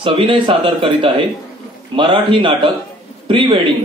सविनय सादर करीत आहे मराठी नाटक प्री वेडिंग.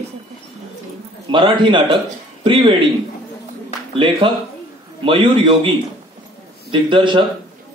मराठी नाटक प्री वेडिंग. लेखक मयूर योगी. दिग्दर्शक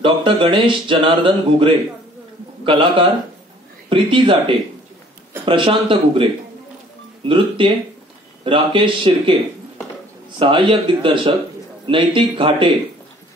डॉक्टर गणेश जनार्दन घुगरे. कलाकार प्रीती जाटे, प्रशांत घुगरे. नृत्य राकेश शिर्के. सहाय्यक दिग्दर्शक नैतिक घाटे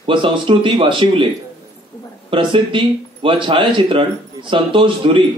व संस्कृती वाशिवले. प्रसिद्धी व छायाचित्रण संतोष धुरी.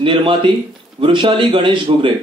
निर्माती Vrushali Ganesh Ghugare.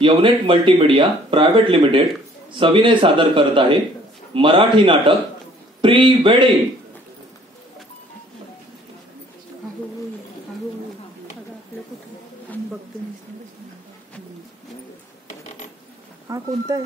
यवनेट multimedia private limited सविनय सादर करत आहे मराठी नाटक प्री वेडिंग. हा कोणता आहे?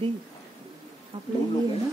डी. आपलं ई आहे ना,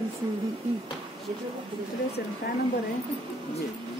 BCDE. काय नंबर आहे?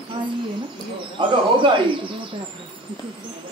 हा ई आहे ना. अगं हो ग आई,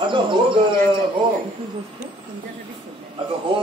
अगं हो ग हो, अगं हो.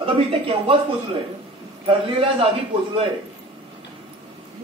अगं मी इथे केव्हाच पोचलोय, ठरलेल्या जागी पोचलोय.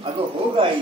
अगं हो ग आई,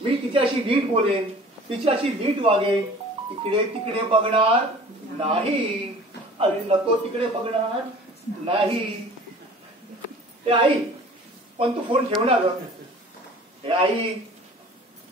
मी तिच्याशी नीट बोलेन, तिच्याशी नीट वागेन. इकडे तिकडे बघणार नाही. अरे नको तिकडे बघणार नाही. हे आई, पण तू फोन ठेव ना ग. हे आई,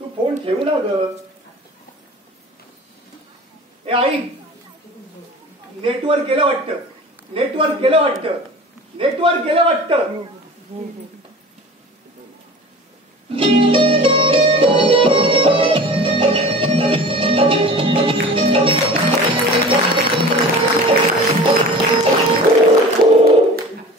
तू फोन ठेव ना ग. हे आई, नेटवर्क गेलं वाटतं, नेटवर्क गेलं वाटतं, नेटवर्क गेलं वाटतं.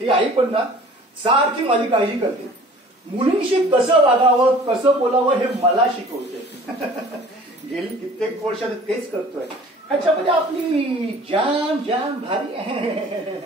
ही आई पण ना सारखी माझी काळजी करते. मुलींशी कसं वागावं, कसं बोलावं हे मला शिकवते. गेली कित्येक वर्ष तेच करतोय. ह्याच्यामध्ये आपली जाम जाम भारी आहे.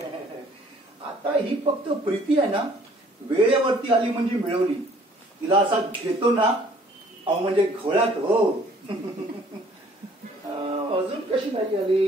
आता ही फक्त प्रीती आहे ना, वेळेवरती आली म्हणजे मिळवली. तिला असा घेतो ना, अहो म्हणजे घोळ्यात हो. अजून कशी नाही आली?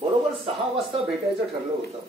बरोबर 6 वाजता भेटायचं ठरलं होतं.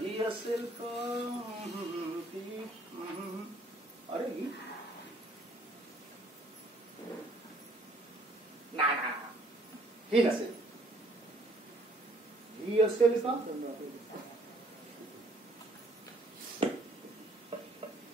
ही असेल का? अरे ही नसेल. ही असेल का?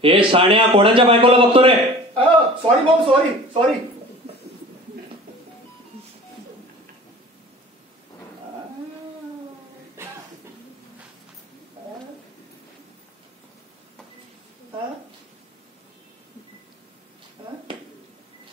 हे शाण्या कोणाच्या बायकोला बघतो रे? Sorry mom, sorry sorry.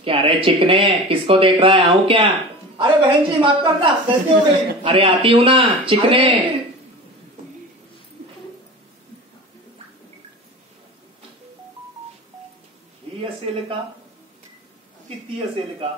क्या रे चिकने, किसको देख रहा है? आऊं क्या? अरे बहन जी माफ करना, गलती हो गई. अरे आती हूं ना चिकने. ही असेल का? किती असेल का?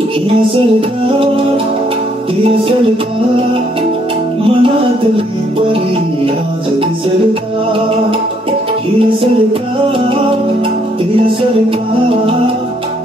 ही असेल का? ती असेल का? मनातली परी आज दिसेल का? ही असेल का? ती असेल का?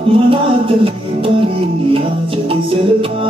मनातली परी आज दिसेल का?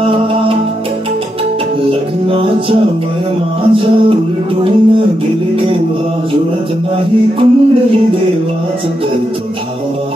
लग्नाच्या वेळ माझ्या उलटून गेले केव्हा, जुळत नाही कुंडली देवाच करतो धावा.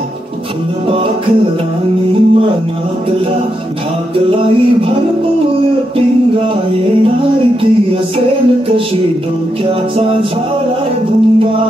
फुलपाखरांनी मनातला घातलाई भरपूर पिंगा, येणार ती असेल कशी डोक्याचा झालाय भुंगा.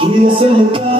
ही असेल का?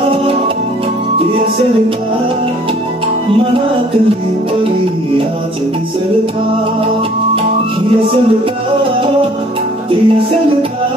ती असेल का? मनातली परी आज दिसेल का? ही असेल का? ती असेल का?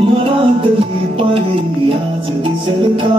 मनातली परी आज दिसेल का?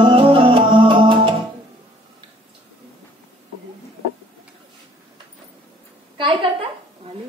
काय करताय?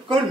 कोण?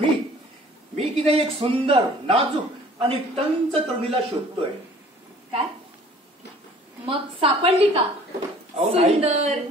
मी की नाही एक सुंदर, नाजूक आणि टंच तरुणीला शोधतोय. काय मग सापडली का? सुंदर,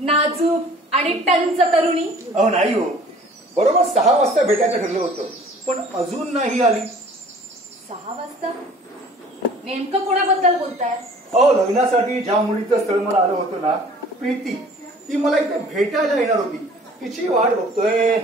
नाजूक आणि टंच तरुणी? अहो नाही हो, बरोबर 6 वाजता भेटायचं ठरलं होतं, पण अजून नाही आली. 6 वाजता? नेमकं कोणाबद्दल बोलताय? अहो लग्नासाठी ज्या मुलीचं स्थळ मला आलं होतं ना, प्रीती, ती मला इथे भेटायला येणार होती. तिची वाट बघतोय.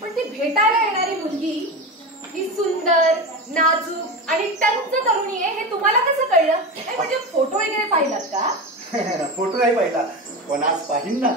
पण ती भेटायला येणारी मुलगी ही सुंदर, नाजूक आणि टंच तरुणी आहे हे तुम्हाला कसं कळलं? नाही म्हणजे फोटो वगैरे पाहिलात का? फोटो नाही पाहिला, पण आज पाहिन ना.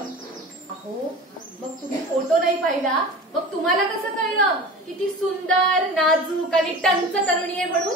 अहो मग तुम्ही फोटो नाही पाहिला, मग तुम्हाला कसं कळलं की ती सुंदर, नाजूक आणि टंच तरुणी आहे म्हणून?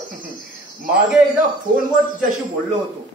मागे एकदा फोनवर तिच्याशी बोललो होतो.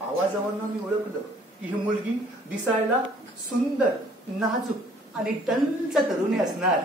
आवाजावरनं मी ओळखलं की ही मुलगी दिसायला सुंदर, नाजूक आणि टंच तरुणी असणार.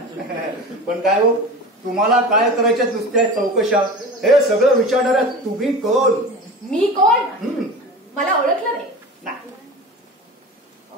पण काय हो, तुम्हाला काय करायच्या नुसत्या चौकशा, हे सगळं विचारणाऱ्या तुम्ही कोण? मी कोण? मला ओळखलं नाही?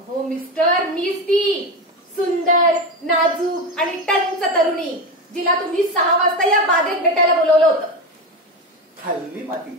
हो मिस्टर, मीच ती सुंदर, नाजूक आणि टंच तरुणी जिला तुम्ही 6 वाजता या बागेत भेटायला बोलवलं होतं. खाल्ली माती.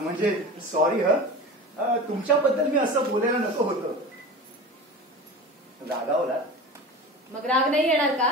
म्हणजे सॉरी ह, तुमच्याबद्दल मी असं बोलायला नको होतं. रागावला? मग राग नाही येणार का?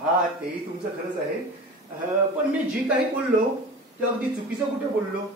हा, तेही तुमचं खरंच आहे. पण मी जी काही बोललो ते अगदी चुकीचं कुठे बोललो?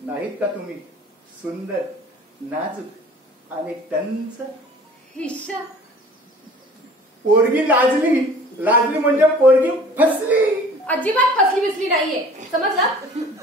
नाहीत का तुम्ही सुंदर, नाजूक आणि टंच? हिश्शा. पोरगी लाजली. लाजली म्हणजे पोरगी फसली. अजिबात फसली बिसली नाहीये, समजलं?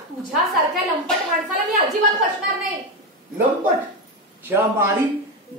तुझ्यासारख्या लंपट माणसाला मी अजिबात फसणार नाही. लंपट? ज्या मारी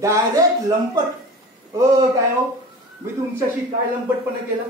डायरेक्ट लंपट. काय हो, मी तुमच्याशी काय लंपटपणे केलं?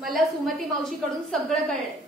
मला सुमती मावशीकडून सगळं कळलंय.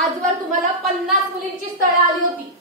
आजवर तुम्हाला 50 मुलींची स्थळं आली होती.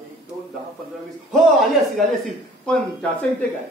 1, 2, 10, 15, 20 हो आली असतील. पण त्याचं इथे काय?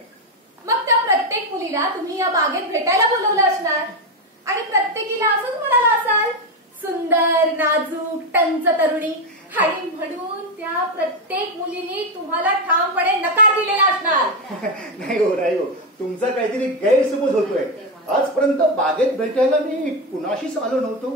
मग त्या प्रत्येक मुलीला तुम्ही या बागेत भेटायला बोलवलं असणार आणि प्रत्येकीला असंच म्हणाला असाल, सुंदर, नाजूक, टंच तरुणी. आणि म्हणून त्या प्रत्येक मुलीने तुम्हाला ठामपणे नकार दिलेला असणार. नाही हो, तुमचा काहीतरी गैरसमज होतोय. आजपर्यंत बागेत भेटायला मी कुणाशीच आलो नव्हतो.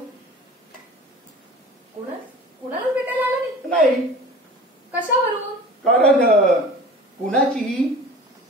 कुणाला भेटायला आलो नाही. कशावरून? कारण कुणाचीही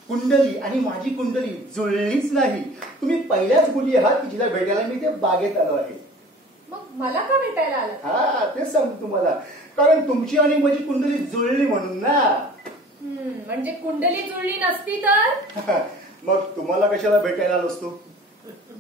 कुंडली आणि माझी कुंडली जुळलीच नाही. तुम्ही पहिल्याच मुली आहात की जिला भेटायला मी ते बागेत आलो आहे. मग मला का भेटायला आला? हा, तेच सांगतो तुम्हाला. कारण तुमची आणि माझी कुंडली जुळली म्हणून ना. म्हणजे कुंडली जुळली नसती तर? मग तुम्हाला कशाला भेटायला आलो असतो?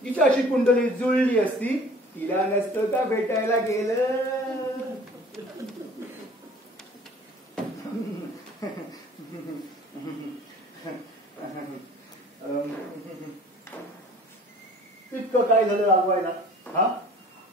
तिच्याशी कुंडली जुळली असती, तिला नसतं का भेटायला गेलं? इतकं काय झालं रागवायला? हा,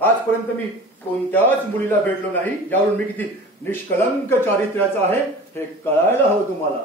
आजपर्यंत मी कोणत्याच मुलीला भेटलो नाही ज्यावरून मी किती निष्कलंक चारित्र्याचा आहे हे कळायला हवं तुम्हाला.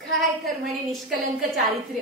काय कर्मणी निष्कलंक चारित्र्य?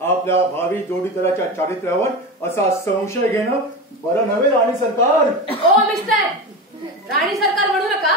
आपल्या भावी जोडीदाराच्या चारित्र्यावर असा संशय घेणं बरं नव्हे राणी सरकार. ओ मिस्टर, राणी सरकार म्हणू नका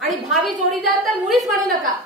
आणि भावी जोडीदार तर मुळीच म्हणू नका.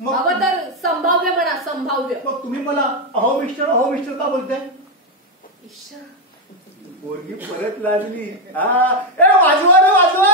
हवं तर संभाव्य म्हणा, संभाव्य. मग तुम्ही मला अहो मिस्टर का बोलताय? पोरगी परत लाजली. वाजवा रे वाजवा.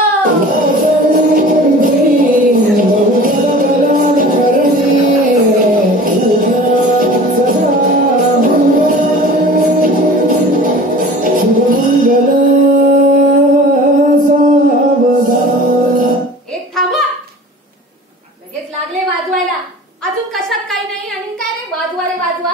लगेच लागले वाजवायला. अजून कशात काही नाही आणि काय रे वाजवा रे वाजवा.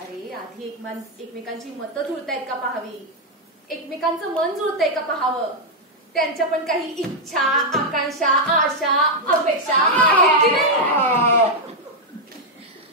अरे आधी एकमेकांची मतं जुळतायत का पाहावी, एकमेकांचं मन जुळतंय का पाहावं. त्यांच्या पण काही इच्छा, आकांक्षा, आशा, अपेक्षा आहेत की नाही?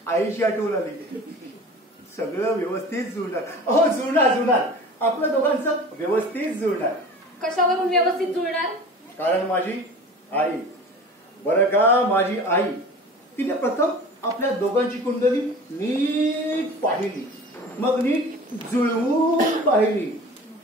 आईची आठवण आली. सगळं व्यवस्थित जुळणार. हो जुळणार. आपल्या दोघांचं व्यवस्थित जुळणार. कशावरून व्यवस्थित जुळणार? कारण माझी आई, बरं का, माझी आई तिने प्रथम आपल्या दोघांची कुंडली नीट पाहिली, मग नीट जुळवून पाहिली.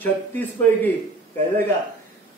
36 पैकी, कळलं का,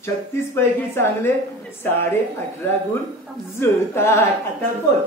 36 पैकी चांगले 18.5 गुण जुळतात. आता बोल.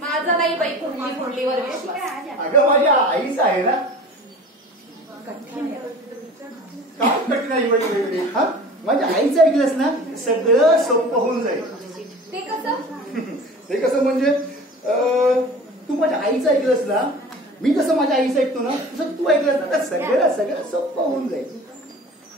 माझा नाही बाई कुंडलीवर. अगं माझ्या आईच आहे ना. काय कठीण आहे? हा, माझ्या आईचं ऐकलंस ना, सगळं सोपं होऊन जाईल. ते कसं? ते कसं म्हणजे तू माझ्या आईचं ऐकलंस ना मी जसं माझ्या आईचं ऐकतो ना तसं तू ऐकलं तर सगळं सोपं होऊन जाईल.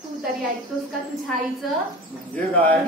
तू तरी ऐकतोस का तुझ्या आईचं? म्हणजे काय,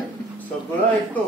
सगळं ऐकतो,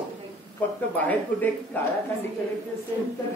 फक्त बाहेर कुठे काळ्या कांडी करायची असेल तर.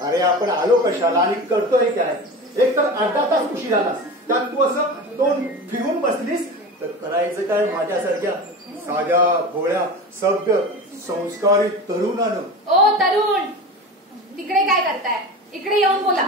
अरे आपण आलो कशाला आणि करतोय काय? एक तर अर्धा तास उशीर आलास, त्यात तू असं तोंड फिरून बसलीस तर करायचं काय माझ्यासारख्या साध्या भोळ्या सभ्य संस्कारित तरुणानं? ओ तरुण, तिकडे काय करताय? इकडे येऊन बोला.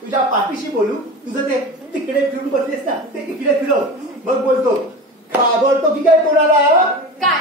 तुझ्या पाठीशी बोलू? तुझं ते तिकडे फिरून बसलीस ना, ते इकडे फिरव, मग बोलतो. घाबरतो की काय कोणाला? काय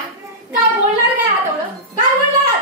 काय बोलणार? काय हातवलं? काय बोलणार?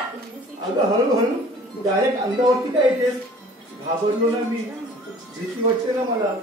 अगं हळूहळू डायरेक्ट अंगावरती काय येतेस? घाबरलो ना मी, भीती वाटते ना मला.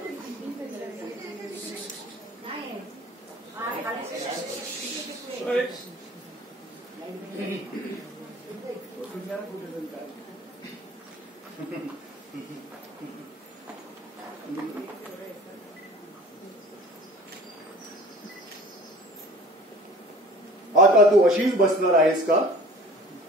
आता तू अशीच बसणार आहेस का?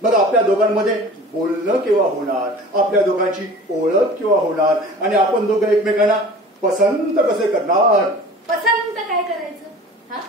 मग आपल्या दोघांमध्ये बोलणं केव्हा होणार? आपल्या दोघांची ओळख केव्हा होणार? आणि आपण दोघं एकमेकांना पसंत कसे करणार? पसंत काय करायचं? हा,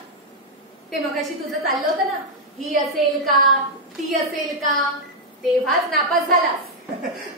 ते मगाशी तुझं चाललं होतं ना, ही असेल का ती असेल का, तेव्हाच नापास झालास.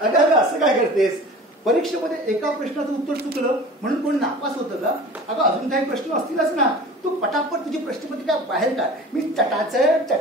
अगं असं काय करतेस? परीक्षेमध्ये एका प्रश्नाचं उत्तर चुकलं म्हणून कोण नापास होतं का? अगं अजून काही प्रश्न असतीलच ना, तू पटापट तुझी प्रश्नपत्रिका बाहेर काढ. मी चटाचट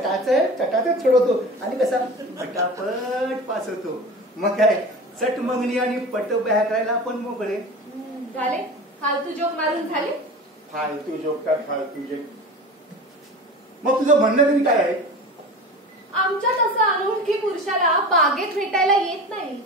सोडवतो आणि कसा पटापट पास होतो. मग काय, चट मंगणी आणि पट बॅ करायला आपण मोकळे. झाले फालतू जोक मारून झाले. फालतू जोक काय फालतू जोक? मग तुझं म्हणणं तरी काय आहे? आमच्या तसं अनोळखी पुरुषाला बागेत भेटायला येत नाही.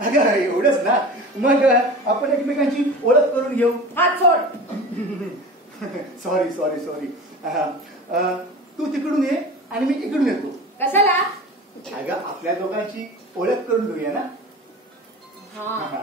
अगं एवढंच ना, मग आपण एकमेकांची ओळख करून घेऊ. हात सोड. सॉरी. तू तिकडून ये आणि मी इकडून येतो. कशाला? अगं आपल्या दोघांची ओळख करून घेऊया ना. हा,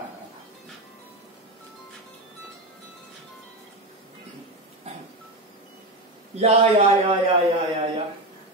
या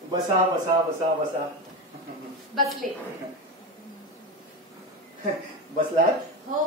बसा. बसले. बसलात? हो.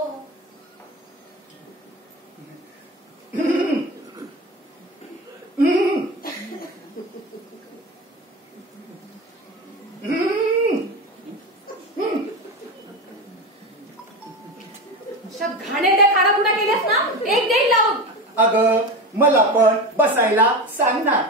घाणेरड्या खाना कुठं केल्यास ना, एक देईल लावून. अगं मला पण बसायला सांग ना.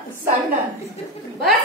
बस.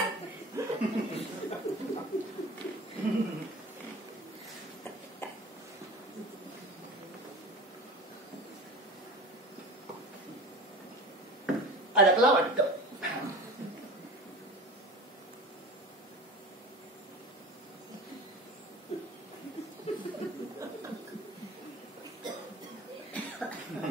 अडकला वाटतं.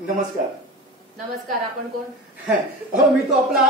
नमस्कार. आपण कोण? अहो मी तो आपला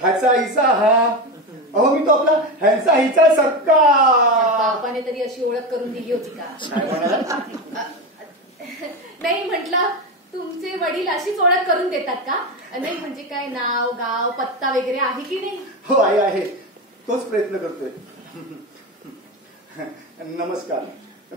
ह्याचा हिचा हा. अहो मी तो आपला ह्यांचा हिचा सक्का. बापाने तरी अशी ओळख करून दिली होती का? नाही म्हटलं, तुमचे वडील अशीच ओळख करून देतात का? नाही म्हणजे काय, नाव गाव पत्ता वगैरे आहे की नाही? हो आहे. तोच प्रयत्न करतोय. नमस्कार,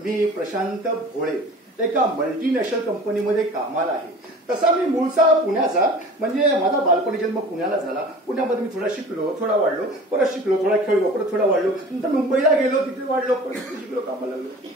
मी प्रशांत भोळे, एका मल्टीनॅशनल कंपनीमध्ये कामाला आहे. तसा मी मूळचा पुण्याचा, म्हणजे माझा बालपणी जन्म पुण्याला झाला. पुण्यामध्ये मी थोडा शिकलो, थोडा वाढलो, परत शिकलो, थोडा खेळलो, परत थोडा वाढलो, नंतर मुंबईला गेलो, तिथे वाढलो, परत शिकलो, कामाला लागलो.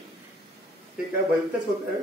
हे काय भलतच होत आहे.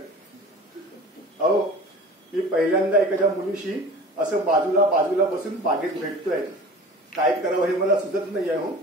अहो मी पहिल्यांदा एखाद्या मुलीशी असं बाजूला बसून बागेत भेटतोय. काय करावं हे मला सुचत नाही आहे. हो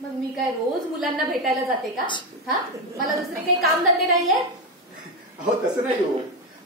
मग मी काय रोज मुलांना भेटायला जाते का? हा, मला दुसरे काही काम धंदे नाहीये? हो तसं नाही हो,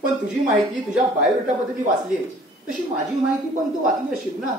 पण तुझी माहिती तुझ्या बायोडेटामध्ये मी वाचली आहे, तशी माझी माहिती पण तू वाचली असेल ना.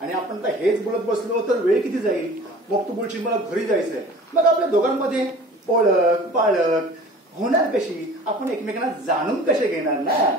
आणि आपण तर हेच बोलत बसलो तर वेळ किती जाईल. मग तू बोलशील मला घरी जायचंय. मग आपल्या दोघांमध्ये ओळख पाळख होणार कशी? आपण एकमेकांना जाणून कसे घेणार ना.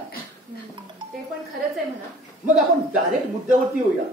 ते पण खरंच आहे म्हणा. मग आपण डायरेक्ट मुद्द्यावरती येऊया.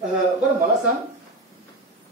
बरं मला सांग,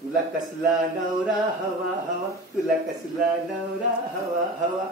तुला कसला नवरा हवा हवा, तुला कसला नवरा हवा हवा?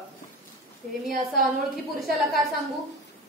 ते मी असं अनोळखी पुरुषाला काय सांगू?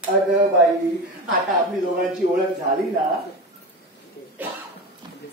अगं बाई, आता आपली दोघांची ओळख झाली ना.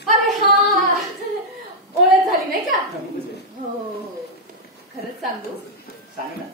अरे हा, ओळख झाली नाही का? हो, खरंच सांगू? सांग ना.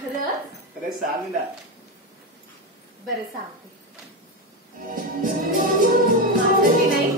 खरंच? अरे सांग ना. बरं सांगते. माझं की नाही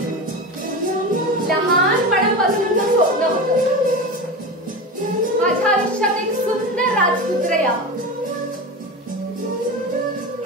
लहानपणापासूनच स्वप्न होतं, माझ्या आयुष्यात एक सुंदर राजपुत्र यावा.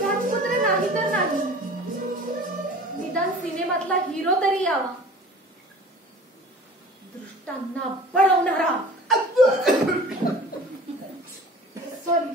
राजपुत्र नाही तर नाही, निदान सिनेमातला हिरो तरी यावा. दृष्टांना बळवणारा. सॉरी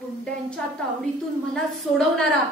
गुंड्यांच्या तावडीतून मला सोडवणारा.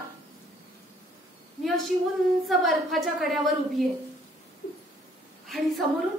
मी अशी उंच बर्फाच्या कड्यावर उभी आहे आणि समोरून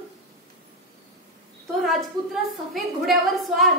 तो राजपुत्र सफेद घोड्यावर स्वार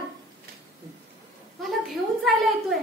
मला घेऊन जायला येतोय.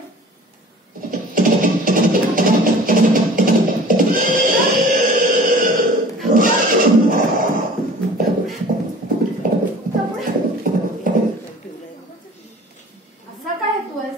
असा काय येतोयस?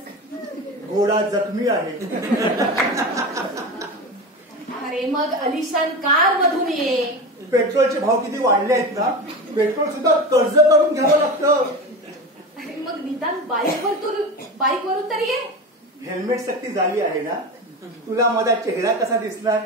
घोडा जखमी आहे. अरे मग अलिशान कार मधून ये. पेट्रोलचे भाव किती वाढले आहेत ना, पेट्रोल सुद्धा कर्ज काढून घ्यावं लागतं. अरे मग निदान बाईकवरून तरी ये. हेल्मेट सक्ती झाली आहे ना, तुला माझा चेहरा कसा दिसणार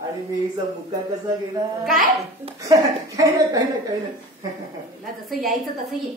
आणि मी मुक्का कसा घेणार? काय? काही नाही. तुला जसं यायचं तसं ये.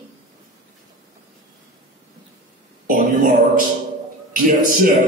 On your marks, get set,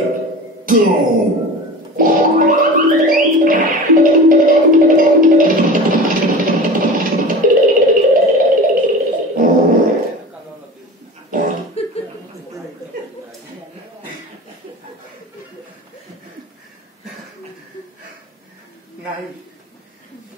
go!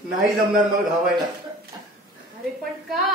नाही जमणार मला धावायला. अरे पण का?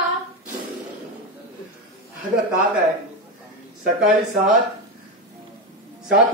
अगं का काय, सकाळी 7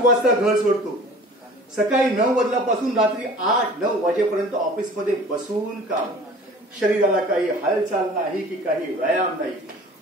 वाजता घर सोडतो. सकाळी 9 वाजल्यापासून रात्री 8-9 वाजेपर्यंत ऑफिसमध्ये बसून काम. शरीराला काही हालचाल नाही की काही व्यायाम नाही.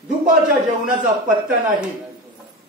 दुपारच्या जेवणाचा पत्ता नाही.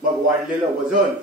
मग वाढलेलं वजन,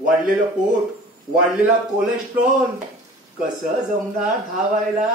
वाढलेलं पोट, वाढलेला कोलेस्ट्रॉल, कसं जमणार धावायला?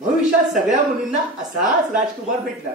भविष्यात सगळ्या मुलींना असाच राजकुमार भेटणार.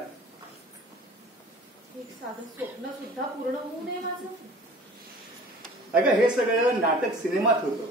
एक साधं स्वप्न सुद्धा पूर्ण होऊ नये माझं. अगं हे सगळं नाटक सिनेमात होतं.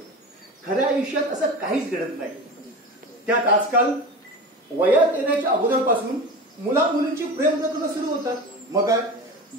खऱ्या आयुष्यात असं काहीच घडत नाही. त्यात आजकाल वयात येण्याच्या अगोदरपासून मुला मुलींची प्रेम प्रकरणं सुरू होतात. मग काय,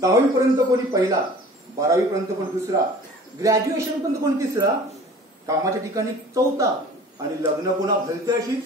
10वी पर्यंत कोणी पहिला, 12वी पर्यंत कोणी दुसरा, ग्रॅज्युएशन पर्यंत कोणी तिसरा, कामाच्या ठिकाणी 4था आणि लग्न पुन्हा भलतं अशीच.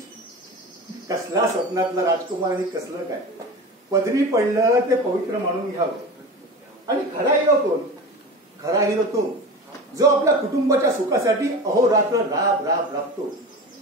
कसला स्वप्नातला राजकुमार आणि कसलं काय. पदरी पडलं ते पवित्र मानून घ्यावं. आणि खरा हिरो कोण? खरा हिरो तो जो आपल्या कुटुंबाच्या सुखासाठी अहोरात्र राबतो.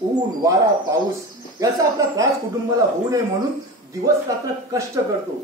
ऊन वारा पाऊस याचा आपला त्रास कुटुंबाला होऊ नये म्हणून दिवस रात्र कष्ट करतो.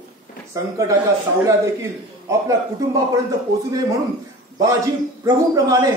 संकटाच्या सावल्या देखील आपल्या कुटुंबापर्यंत पोहोचू नये म्हणून बाजी प्रभूप्रमाणे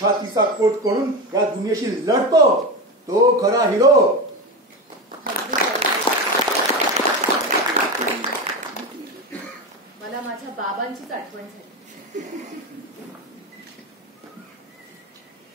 छातीचा कोट करून या दुनियेशी लढतो. तो खरा हिरो. मला माझ्या बाबांचीच आठवण झाली.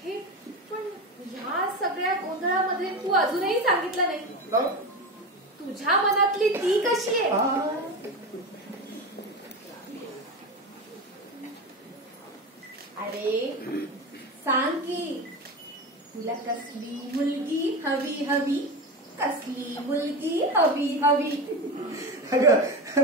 हे पण ह्या सगळ्या गोंधळामध्ये तू अजूनही सांगितलं नाही तुझ्या मनातली ती कशी आहे? अरे सांग की, तुला कसली मुलगी हवी? कसली मुलगी हवी? अगं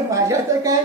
माझ्या तर काय,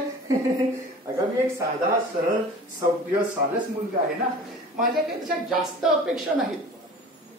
अगं मी एक साधा सरळ सभ्य सारस मुलगा आहे ना. माझ्या काही त्याच्या जास्त अपेक्षा नाहीत.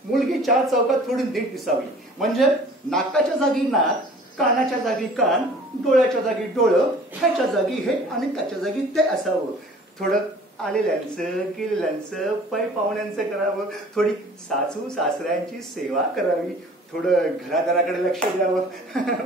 मुलगी 4 चौकात थोडी नीट दिसावी, म्हणजे नाकाच्या जागी नाक, कानाच्या जागी कान, डोळ्याच्या जागी डोळं, ह्याच्या जागी हे आणि त्याच्या जागी ते असावं. थोडं आलेल्यांचं गेलेल्यांचं पै पाहुण्यांचं करावं. थोडी सासू सासऱ्यांची सेवा करावी. थोडं घरादाराकडे लक्ष द्यावं.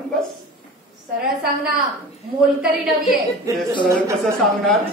बस. सरळ सांग ना, मोलकरी नव्हे. सरळ कसं सांगणार?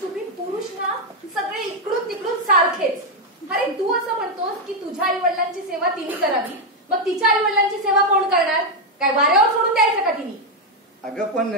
तुम्ही पुरुष ना सगळे इकडून तिकडून सारखेच. अरे तू असं म्हणतोस की तुझ्या आई वडिलांची सेवा तिने करावी, मग तिच्या आई वडिलांची सेवा कोण करणार? काय वाऱ्यावर सोडून द्यायचं का तिने? अगं पण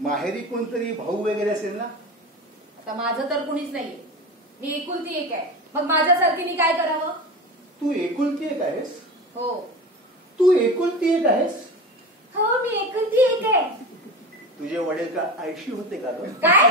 माहेरी कोणतरी भाऊ वगैरे असेल ना. आता माझं तर कुणीच नाहीये, मी एकुलती एक आहे. मग माझ्यासारखी मी काय करावं? तू एकुलती एक आहेस? हो तू एकुलती एक आहेस? हो मी एकुलती एक आहे. तुझे वडील का आयशी होते का ग? काय?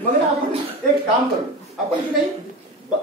मग ना आपण एक काम करू. आपण की नाही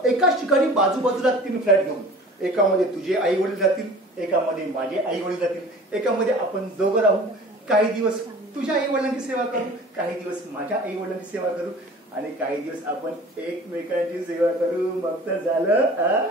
एकाच ठिकाणी बाजूबाजूला 3 फ्लॅट घेऊ. एकामध्ये तुझे आई वडील जातील, एकामध्ये माझे आई वडील जातील, एकामध्ये आपण दोघं राहू. काही दिवस तुझ्या आई वडिलांची सेवा करू, काही दिवस माझ्या आई वडिलांची सेवा करू, आणि काही दिवस आपण एकमेकांची सेवा करू. मग तर झालं.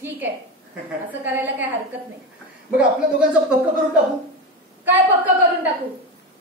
ठीक आहे, असं करायला काय हरकत नाही. मग आपल्या दोघांचं पक्क करून टाकू. काय पक्क करून टाकू?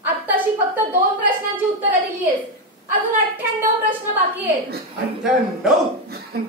आत्ताशी फक्त 2 प्रश्नांची उत्तरं दिली आहेस, अजून 98 प्रश्न बाकी आहेत. 98?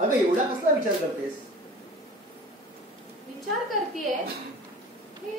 अगं एवढा कसला विचार करतेस? विचार करतेय हे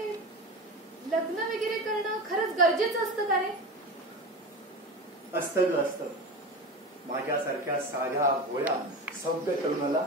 लग्न वगैरे करणं खरंच गरजेचं असतं का रे? असतं ग असतं. माझ्यासारख्या साध्या भोळ्या सभ्य तरुणाला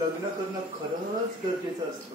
लग्न करणं खरंच गरजेचं असतं.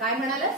काय म्हणालास?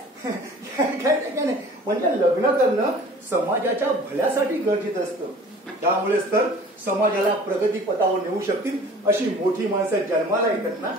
काय नाही, म्हणजे लग्न करणं समाजाच्या भल्यासाठी गरजेचं असतं. त्यामुळेच तर समाजाला प्रगती पथावर नेऊ शकतील अशी मोठी माणसं जन्माला येतात ना.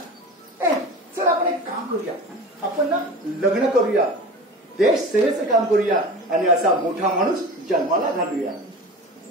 चल आपण एक काम करूया, आपण ना लग्न करूया, देश सेवेचं काम करूया, आणि असा मोठा माणूस जन्माला घालूया.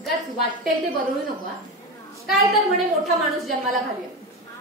गच वाटते ते बरोबर नको. काय तर म्हणे मोठा माणूस जन्माला घालूया?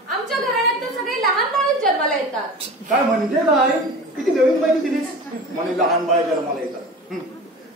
आमच्या घराण्यात तर सगळे लहान माणूस जन्माला येतात. काय म्हणजे काय? किती नवीन माहिती दिलीस. म्हणे लहान बाळ जन्माला येतात.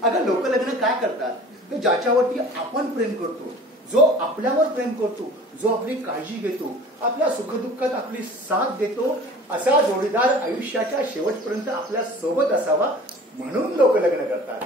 अगं लोक लग्न काय करतात? तर ज्याच्यावरती आपण प्रेम करतो, जो आपल्यावर प्रेम करतो, जो आपली काळजी घेतो, आपल्या सुखदुःखात आपली साथ देतो, असा जोडीदार आयुष्याच्या शेवटपर्यंत आपल्या सोबत असावा म्हणून लोक लग्न करतात.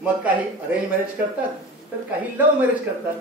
मग काही अरेंज मॅरेज करतात, तर काही लव्ह मॅरेज करतात.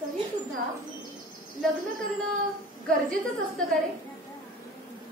तरी सुद्धा लग्न करणं गरजेचंच असतं का रे?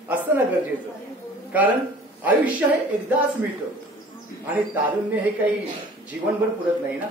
असतं ना गरजेचं. कारण आयुष्य हे एकदाच मिळतं, आणि तारुण्य हे काही जीवनभर पुरत नाही ना.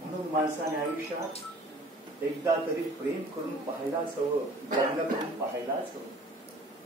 म्हणून माणसाने आयुष्यात एकदा तरी प्रेम करून पाहायलाच हवं, लग्न करून पाहायलाच हवं.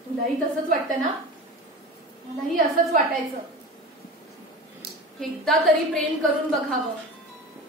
तुलाही तसंच वाटतं ना? मलाही असंच वाटायचं. एकदा तरी प्रेम करून बघावं,